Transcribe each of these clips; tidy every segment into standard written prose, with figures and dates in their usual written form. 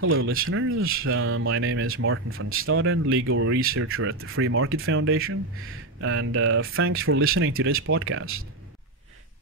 Hello, listeners. My name is Martin van Staden, legal researcher at the Free Market Foundation, and thanks for listening to this podcast.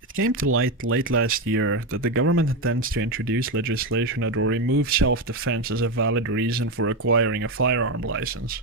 It came to light late last year that the government intends to introduce legislation that will remove self-defense as a valid reason for acquiring a firearm license.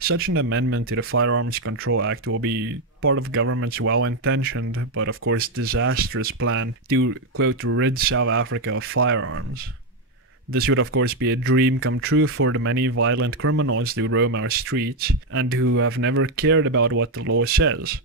Such an amendment to the Firearms Control Act will be part of government's well-intentioned, but of course disastrous plan to, quote, rid South Africa of firearms. This would of course be a dream come true for the many violent criminals who roam our streets and who have never cared about what the law says.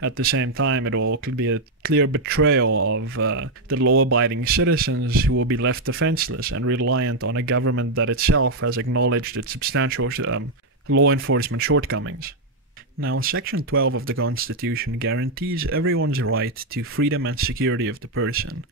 At the same time, it will be a clear betrayal of the law-abiding citizens who will be left defenseless and reliant on a government that itself has acknowledged its substantial law enforcement shortcomings. Now, Section 12 of the Constitution guarantees everyone's right to freedom and security of the person.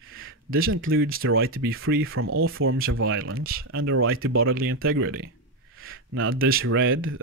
This includes the right to be free from all forms of violence and the right to bodily integrity. Now, this read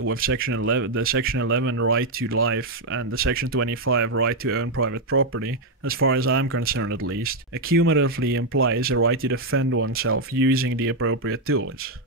with Section 11, the Section 11 right to life and the Section 25 right to own private property, as far as I'm concerned at least, accumulatively implies a right to defend oneself using the appropriate tools.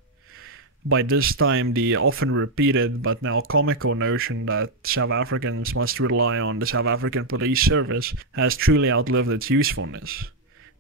By this time, the often repeated but now comical notion that South Africans must rely on the South African Police Service has truly outlived its usefulness.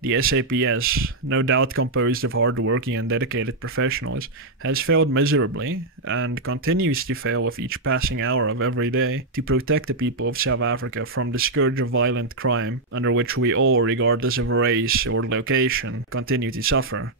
The SAPS, no doubt composed of hard-working and dedicated professionals, has failed miserably and continues to fail with each passing hour of every day to protect the people of South Africa from the scourge of violent crime under which we all, regardless of race or location, continue to suffer.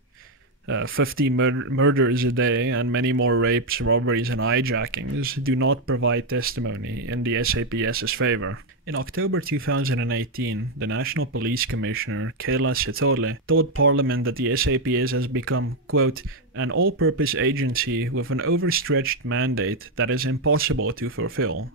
50 murders a day and many more rapes, robberies and hijackings do not provide testimony in the SAPS's favor. In October 2018, the National Police Commissioner, Kayla Sithole, told Parliament that the SAPS has become, quote, an all-purpose agency with an overstretched mandate that is impossible to fulfill,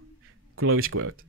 close quote.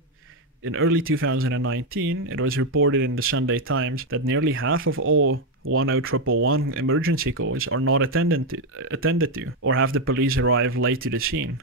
In early 2019, it was reported in the Sunday Times that nearly half of all 10111 emergency calls are not attended to, or have the police arrive late to the scene.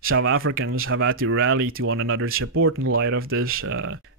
South Africans have had to rally to one another's support in light of this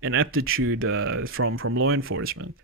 ineptitude from law enforcement.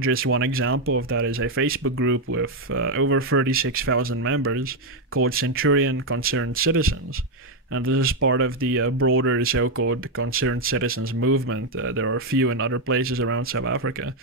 Just one example of that is a Facebook group with over 36,000 members called Centurion Concerned Citizens. And this is part of the broader so-called Concerned Citizens movement. There are a few in other places around South Africa.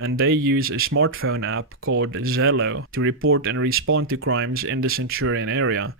And they use a smartphone app called Zello to report and respond to crimes in the Centurion area.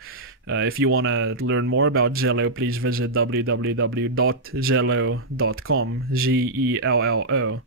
If you want to learn more about Zello, please visit www.zello.com, Zello.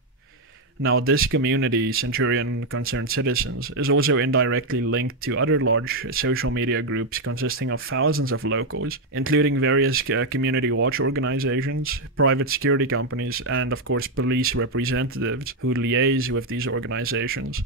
Now, this community, Centurion Concerned Citizens, is also indirectly linked to other large social media groups consisting of thousands of locals, including various community watch organizations, private security companies, and, of course, police representatives who liaise with these organizations.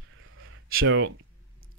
So,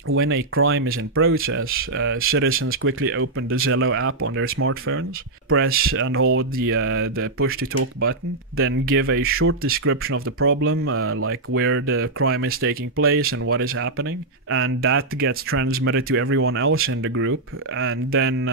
when a crime is in process, citizens quickly open the Zello app on their smartphones, press and hold the push-to-talk button, then give a short description of the problem, like where the crime is taking place and what is happening, and that gets transmitted to everyone else in the group, and then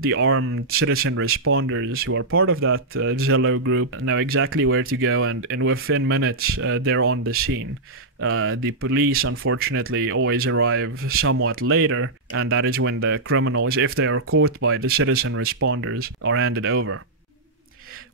the armed citizen responders who are part of that Zello group know exactly where to go, and within minutes they're on the scene. The police, unfortunately, always arrive somewhat later, and that is when the criminals, if they are caught by the citizen responders, are handed over.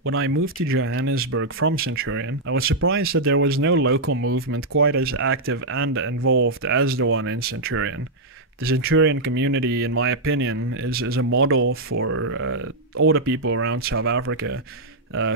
When I moved to Johannesburg from Centurion, I was surprised that there was no local movement quite as active and involved as the one in Centurion. The Centurion community, in my opinion, is a model for all the people around South Africa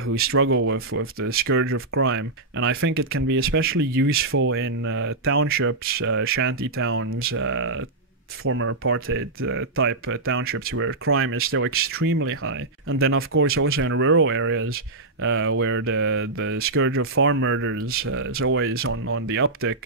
who struggle with the scourge of crime. And I think it can be especially useful in townships, shanty towns, former apartheid type townships where crime is still extremely high. And then, of course, also in rural areas where the scourge of farm murders is always on the uptick.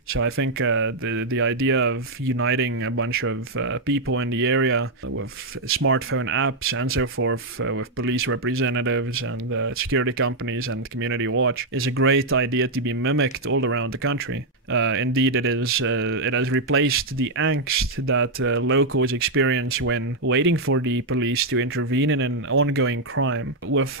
So I think the idea of uniting a bunch of people in the area with smartphone apps and so forth, with police representatives and security companies and community watch, is a great idea to be mimicked all around the country. Indeed, it has replaced the angst that locals experience when waiting for the police to intervene in an ongoing crime, with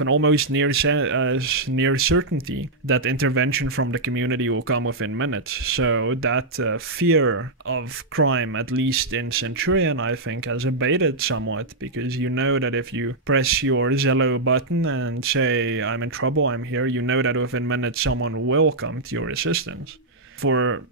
an almost near certainty that intervention from the community will come within minutes. So that fear of crime, at least in Centurion, I think, has abated somewhat, because you know that if you press your Zello button and say, "I'm in trouble, I'm here," you know that within minutes someone will come to your assistance. For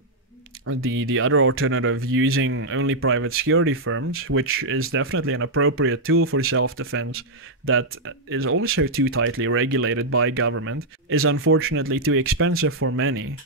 the other alternative, using only private security firms, which is definitely an appropriate tool for self-defense that is also too tightly regulated by government, is unfortunately too expensive for many.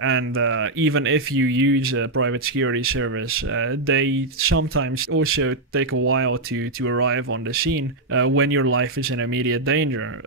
And even if you use a private security service, they sometimes also take a while to arrive on the scene when your life is in immediate danger.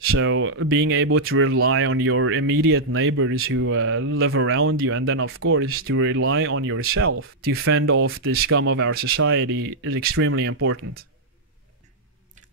So being able to rely on your immediate neighbors who live around you, and then of course to rely on yourself to fend off the scum of our society, is extremely important.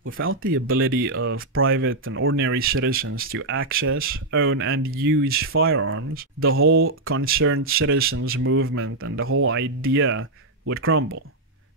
Without the ability of private and ordinary citizens to access, own, and use firearms, the whole concerned citizens movement and the whole idea would crumble.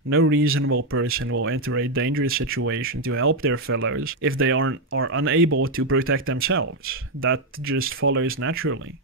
No reasonable person will enter a dangerous situation to help their fellows if they are unable to protect themselves. That just follows naturally.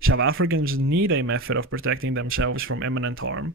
South Africans need a method of protecting themselves from imminent harm,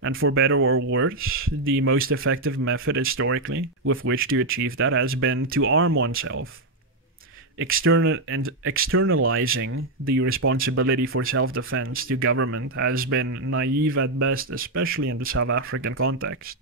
and for better or worse, the most effective method historically with which to achieve that has been to arm oneself. Externalizing the responsibility for self-defense to government has been naive at best, especially in the South African context.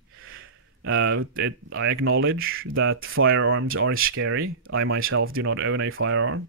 I acknowledge that firearms are scary. I myself do not own a firearm.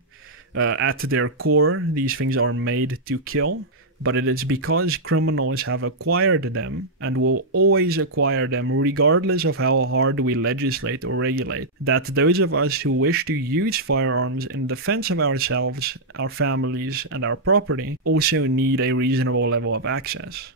At their core, these things are made to kill, but it is because criminals have acquired them and will always acquire them regardless of how hard we legislate or regulate, that those of us who wish to use firearms in defense of ourselves, our families, and our property also need a reasonable level of access.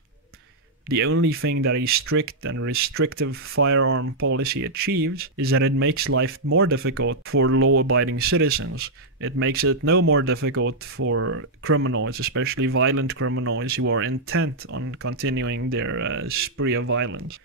The only thing that a strict and restrictive firearm policy achieves is that it makes life more difficult for law-abiding citizens. It makes it no more difficult for criminals, especially violent criminals who are intent on continuing their spree of violence.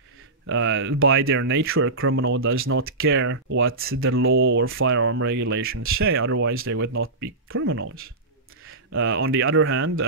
By their nature, a criminal does not care what the law or firearm regulations say, otherwise they would not be criminals. On the other hand,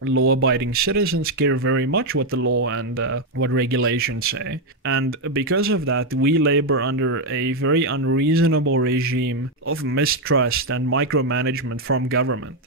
law-abiding citizens care very much what the law and what regulations say. And because of that, we labor under a very unreasonable regime of mistrust and micromanagement from government.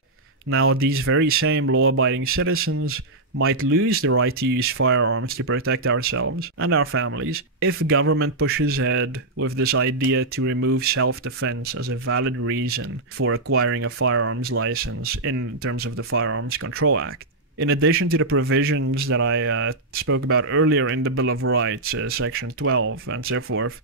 Now, these very same law-abiding citizens might lose the right to use firearms to protect ourselves and our families if government pushes ahead with this idea to remove self-defense as a valid reason for acquiring a firearms license in terms of the Firearms Control Act. In addition to the provisions that I spoke about earlier in the Bill of Rights, Section 12 and so forth,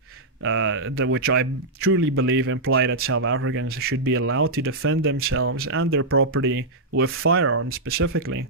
which I truly believe imply that South Africans should be allowed to defend themselves and their property with firearms specifically.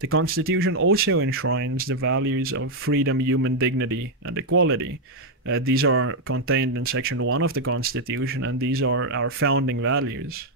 The Constitution also enshrines the values of freedom, human dignity, and equality. These are contained in Section 1 of the Constitution, and these are our founding values.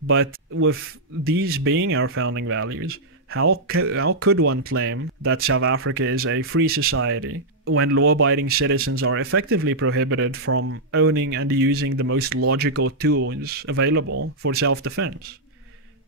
But with these being our founding values, how could one claim that South Africa is a free society when law-abiding citizens are effectively prohibited from owning and using the most logical tools available for self-defense?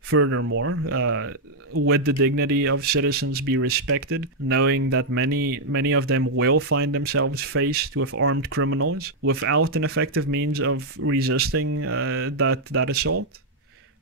Furthermore, would the dignity of citizens be respected, knowing that many of them will find themselves faced with armed criminals without an effective means of resisting that assault?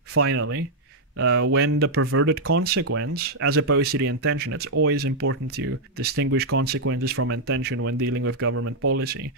Finally, when the perverted consequence, as opposed to the intention, it's always important to distinguish consequences from intention when dealing with government policy.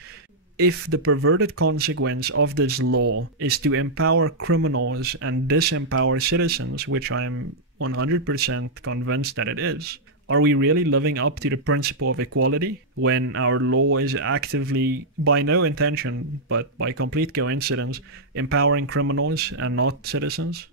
If the perverted consequence of this law is to empower criminals and disempower citizens, which I'm 100% convinced that it is, are we really living up to the principle of equality when our law is actively, by no intention, but by complete coincidence, empowering criminals and not citizens?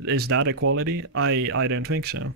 Is that equality? I don't think so.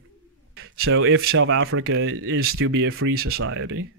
So if South Africa is to be a free society,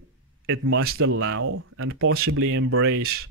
it must allow and possibly embrace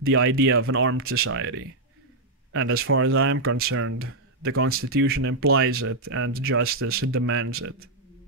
the idea of an armed society. And as far as I'm concerned, The Constitution implies it, and justice demands it.